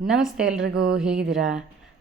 ನಮಸ್ತೆ ಎಲ್ರಿಗೂ, ಹೇಗಿದ್ದೀರಾ?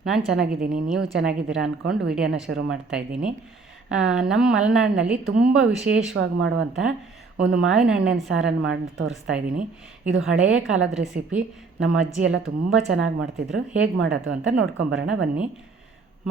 ನಾನು ಚೆನ್ನಾಗಿದ್ದೀನಿ, ನೀವು ಚೆನ್ನಾಗಿದ್ದೀರಾ ಅಂದ್ಕೊಂಡು ವಿಡಿಯೋನ ಶುರು ಮಾಡ್ತಾಯಿದ್ದೀನಿ. ನಮ್ಮ ಮಲೆನಾಡಿನಲ್ಲಿ ತುಂಬ ವಿಶೇಷವಾಗಿ ಮಾಡುವಂತಹ ಒಂದು ಮಾವಿನ ಹಣ್ಣಿನ ಸಾರನ್ನು ಮಾಡಿ ತೋರಿಸ್ತಾ ಇದ್ದೀನಿ. ಇದು ಹಳೆಯ ಕಾಲದ ರೆಸಿಪಿ. ನಮ್ಮ ಅಜ್ಜಿ ಎಲ್ಲ ತುಂಬ ಚೆನ್ನಾಗಿ ಮಾಡ್ತಿದ್ರು. ಹೇಗೆ ಮಾಡೋದು ಅಂತ ನೋಡ್ಕೊಂಬರೋಣ ಬನ್ನಿ.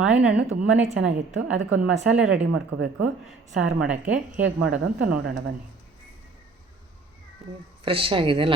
ಮಾವಿನ ಹಣ್ಣು ತುಂಬಾ ಚೆನ್ನಾಗಿತ್ತು. ಅದಕ್ಕೊಂದು ಮಸಾಲೆ ರೆಡಿ ಮಾಡ್ಕೋಬೇಕು ಸಾರು ಮಾಡೋಕ್ಕೆ. ಹೇಗೆ ಮಾಡೋದು ಅಂತ ನೋಡೋಣ ಬನ್ನಿ. ಫ್ರೆಶ್ ಆಗಿದೆಲ್ಲ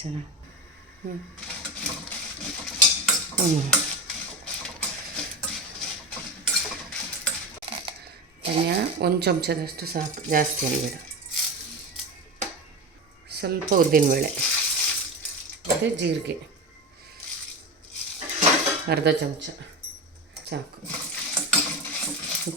ಚೆನ್ನಾಗಿ. ಧನಿಯಾ ಒಂದು ಚಮಚದಷ್ಟು ಸಾಕು, ಜಾಸ್ತಿ ಅನ್ಬೇಡ. ಸ್ವಲ್ಪ ಉದ್ದಿನಬೇಳೆ ಮತ್ತು ಜೀರಿಗೆ ಅರ್ಧ ಚಮಚ ಸಾಕು.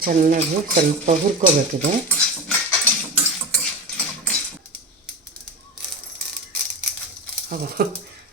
ಚೆನ್ನಾಗಿ ಸ್ವಲ್ಪ ಹುರ್ಕೋಬೇಕಿದೆ.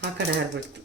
ಆ ಕಡೆ ಹಾಕ್ಬಿಡ್ತು.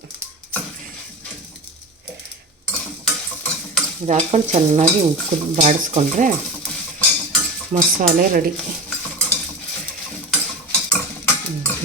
ಇದು ಹಾಕ್ಕೊಂಡು ಚೆನ್ನಾಗಿ ಬಾಡಿಸ್ಕೊಂಡ್ರೆ ಮಸಾಲೆ ರೆಡಿ.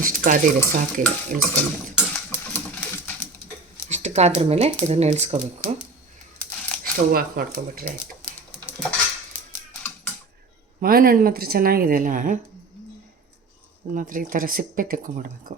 ಇಷ್ಟು ಕಾದಿದೆ, ಸಾಕಿದೆ ಇಳಿಸ್ಕೊಂಡು. ಇಷ್ಟು ಕಾದ್ರ ಮೇಲೆ ಇದನ್ನು ಇಳಿಸ್ಕೋಬೇಕು. ಸ್ಟವ್ ಆಫ್ ಮಾಡ್ಕೊಂಬಿಟ್ರೆ ಆಯಿತು. ಮಾವಿನ ಹಣ್ಣು ಮಾತ್ರ ಚೆನ್ನಾಗಿದೆ ಅಲ್ಲ. ಮಾತ್ರ ಈ ಥರ ಸಿಪ್ಪೆ ತೆಕ್ಕೊಂಬಿಡ್ಬೇಕು.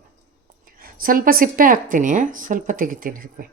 ಸ್ವಲ್ಪ ಸಿಪ್ಪೆ ಹಾಕ್ತೀನಿ, ಸ್ವಲ್ಪ ತೆಗಿತೀನಿ ಸಿಪ್ಪೆ.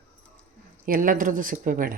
ಎಲ್ಲದ್ರದ್ದು ಸಿಪ್ಪೆ ಬೇಡ,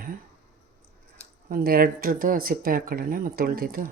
ಒಂದೆರಡರದ್ದು ಸಿಪ್ಪೆ ಹಾಕ್ಕೊಳ್ಳೋಣ. ಮತ್ತು ಉಳಿದಿದ್ದು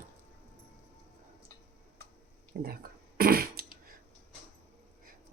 ಇದಾಕು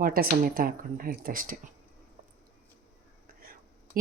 ವಾಟೆ ಸಮೇತ ಹಾಕ್ಕೊಂಡ್ರೆ ಆಯ್ತು ಅಷ್ಟೇ.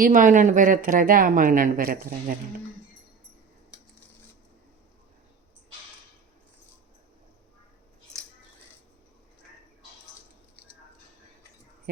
ಈ ಮಾವಿನ ಹಣ್ಣು ಬೇರೆ ಥರ ಇದೆ, ಆ ಮಾವಿನ ಹಣ್ಣು ಬೇರೆ ಥರ ಇದೆ ನೋಡಿ.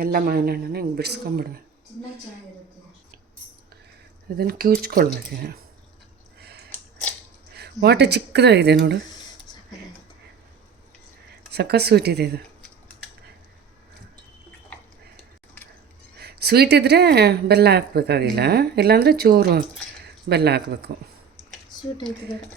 ಎಲ್ಲ ಮಾವಿನ ಹಣ್ಣನ್ನು ಹಿಂಗೆ ಬಿಡಿಸ್ಕೊಂಬಿಡ್ಬೇಕು. ಅದನ್ನು ಕಿವುಚ್ಕೊಳ್ಬೇಕು. ವಾಟೆ ಚಿಕ್ಕದಾಗಿದೆ ನೋಡು, ಸಖತ್ ಸ್ವೀಟ್ ಇದೆ ಇದು. ಸ್ವೀಟ್ ಇದ್ದರೆ ಬೆಲ್ಲ ಹಾಕಬೇಕಾಗಿಲ್ಲ, ಇಲ್ಲಾಂದರೆ ಚೂರು ಬೆಲ್ಲ ಹಾಕಬೇಕು.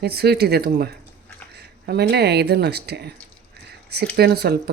ಇದು ಸ್ವೀಟ್ ಇದೆ ತುಂಬ. ಆಮೇಲೆ ಇದನ್ನು ಅಷ್ಟೇ, ಸಿಪ್ಪೆನೂ ಸ್ವಲ್ಪ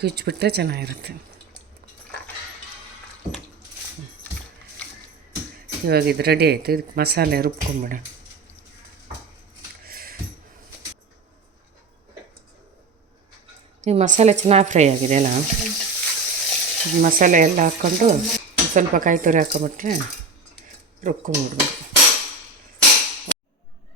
ಕಿವುಚ್ಬಿಟ್ರೆ ಚೆನ್ನಾಗಿರುತ್ತೆ. ಇವಾಗ ಇದು ರೆಡಿ ಆಯಿತು. ಇದಕ್ಕೆ ಮಸಾಲೆ ರುಬ್ಕೊಂಬಿಡ. ಈ ಮಸಾಲೆ ಚೆನ್ನಾಗಿ ಫ್ರೈ ಆಗಿದೆ ಅಲ್ಲ. ಮಸಾಲೆ ಎಲ್ಲ ಹಾಕ್ಕೊಂಡು ಸ್ವಲ್ಪ ಕಾಯಿ ತುರಿ ಹಾಕ್ಕೊಂಬಿಟ್ರೆ ರುಬ್ಕೊಂಬಿಡ್ಬೇಕು.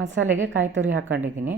ಮಸಾಲೆಗೆ ಕಾಯಿ ತುರಿ ಹಾಕ್ಕೊಂಡಿದ್ದೀನಿ.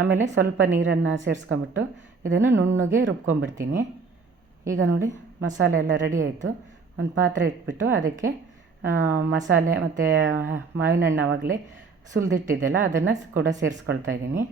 ಆಮೇಲೆ ಸ್ವಲ್ಪ ನೀರನ್ನು ಸೇರಿಸ್ಕೊಂಬಿಟ್ಟು ಇದನ್ನು ನುಣ್ಣಗೆ ರುಬ್ಕೊಂಬಿಡ್ತೀನಿ. ಈಗ ನೋಡಿ ಮಸಾಲೆ ಎಲ್ಲ ರೆಡಿ ಆಯಿತು. ಒಂದು ಪಾತ್ರೆ ಇಟ್ಬಿಟ್ಟು ಅದಕ್ಕೆ ಮಸಾಲೆ ಮತ್ತು ಮಾವಿನ ಹಣ್ಣು ಆವಾಗಲೇ ಸುಲಿದಿಟ್ಟಿದ್ದೆಲ್ಲ ಅದನ್ನು ಕೂಡ ಸೇರಿಸ್ಕೊಳ್ತಾ ಇದ್ದೀನಿ.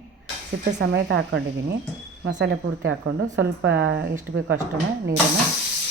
ಸಿಪ್ಪೆ ಸಮೇತ ಹಾಕ್ಕೊಂಡಿದ್ದೀನಿ. ಮಸಾಲೆ ಪೂರ್ತಿ ಹಾಕ್ಕೊಂಡು ಸ್ವಲ್ಪ ಎಷ್ಟು ಬೇಕೋ ಅಷ್ಟನ್ನು ನೀರನ್ನು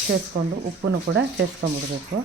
ಸೇರಿಸ್ಕೊಂಡು ಉಪ್ಪನ್ನು ಕೂಡ ಸೇರಿಸ್ಕೊಂಡ್ಬಿಡ್ಬೇಕು.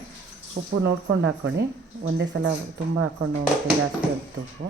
ಉಪ್ಪು ನೋಡ್ಕೊಂಡು ಹಾಕ್ಕೊಳ್ಳಿ, ಒಂದೇ ಸಲ ತುಂಬ ಹಾಕ್ಕೊಂಡು ಹೋಗುತ್ತೆ, ಜಾಸ್ತಿ ಆಗುತ್ತೆ ಉಪ್ಪು.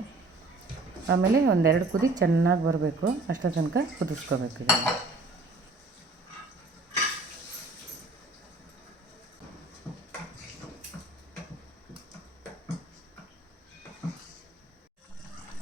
ಆಮೇಲೆ ಒಂದೆರಡು ಕುದಿ ಚೆನ್ನಾಗಿ ಬರಬೇಕು, ಅಷ್ಟೋ ತನಕ ಕುದಿಸ್ಕೋಬೇಕು. ಇದನ್ನು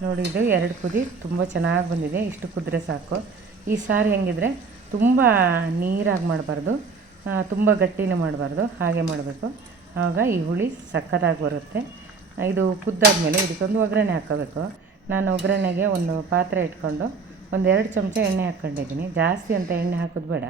ನೋಡಿ, ಇದು 2 ಕುದಿ ತುಂಬ ಚೆನ್ನಾಗಿ ಬಂದಿದೆ. ಇಷ್ಟು ಕುದ್ರೆ ಸಾಕು. ಈ ಸಾರು ಹೆಂಗಿದ್ರೆ ತುಂಬ ನೀರಾಗಿ ಮಾಡಬಾರ್ದು, ತುಂಬ ಗಟ್ಟಿನೂ ಮಾಡಬಾರ್ದು, ಹಾಗೆ ಮಾಡಬೇಕು. ಆವಾಗ ಈ ಹುಳಿ ಸಕ್ಕತ್ತಾಗಿ ಬರುತ್ತೆ. ಇದು ಕುದ್ದಾದ್ಮೇಲೆ ಇದಕ್ಕೊಂದು ಒಗ್ಗರಣೆ ಹಾಕ್ಕೋಬೇಕು. ನಾನು ಒಗ್ಗರಣೆಗೆ ಒಂದು ಪಾತ್ರೆ ಇಟ್ಕೊಂಡು 1-2 ಚಮಚ ಎಣ್ಣೆ ಹಾಕ್ಕೊಂಡಿದ್ದೀನಿ. ಜಾಸ್ತಿ ಅಂತ ಎಣ್ಣೆ ಹಾಕೋದು ಬೇಡ,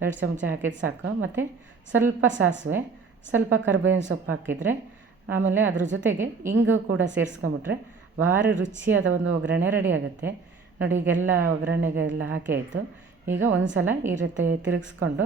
2 ಚಮಚ ಹಾಕಿದ್ದು ಸಾಕು. ಮತ್ತು ಸ್ವಲ್ಪ ಸಾಸಿವೆ, ಸ್ವಲ್ಪ ಕರಿಬೇವಿನ ಸೊಪ್ಪು ಹಾಕಿದರೆ, ಆಮೇಲೆ ಅದ್ರ ಜೊತೆಗೆ ಇಂಗು ಕೂಡ ಸೇರಿಸ್ಕೊಂಬಿಟ್ರೆ ಭಾರಿ ರುಚಿಯಾದ ಒಂದು ಒಗ್ಗರಣೆ ರೆಡಿ ಆಗುತ್ತೆ. ನೋಡಿ, ಈಗೆಲ್ಲ ಒಗ್ಗರಣೆಗೆಲ್ಲ ಹಾಕಿ ಆಯಿತು. ಈಗ ಒಂದು ಸಲ ಈ ರೀತಿ ತಿರುಗಿಸ್ಕೊಂಡು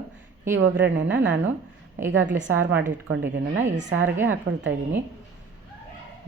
ಈ ಒಗ್ಗರಣೆನ ನಾನು ಈಗಾಗಲೇ ಸಾರು ಮಾಡಿ ಇಟ್ಕೊಂಡಿದ್ದೀನಲ್ಲ, ಈ ಸಾರಿಗೆ ಹಾಕ್ಕೊಳ್ತಾ ಇದ್ದೀನಿ.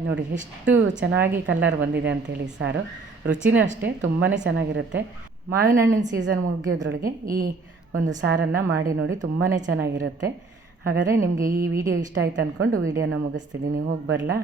ನೋಡಿ ಎಷ್ಟು ಚೆನ್ನಾಗಿ ಕಲರ್ ಬಂದಿದೆ ಅಂಥೇಳಿ. ಸಾರು ರುಚಿನೂ ಅಷ್ಟೇ ತುಂಬಾ ಚೆನ್ನಾಗಿರುತ್ತೆ. ಮಾವಿನ ಹಣ್ಣಿನ ಸೀಸನ್ ಮುಗಿಯೋದ್ರೊಳಗೆ ಈ ಒಂದು ಸಾರನ್ನು ಮಾಡಿ ನೋಡಿ, ತುಂಬಾ ಚೆನ್ನಾಗಿರುತ್ತೆ. ಹಾಗಾದರೆ ನಿಮಗೆ ಈ ವಿಡಿಯೋ ಇಷ್ಟ ಆಯ್ತು ಅಂದ್ಕೊಂಡು ವಿಡಿಯೋನ ಮುಗಿಸ್ತಿದ್ದೀನಿ. ಹೋಗಿ ಬರಲಾ?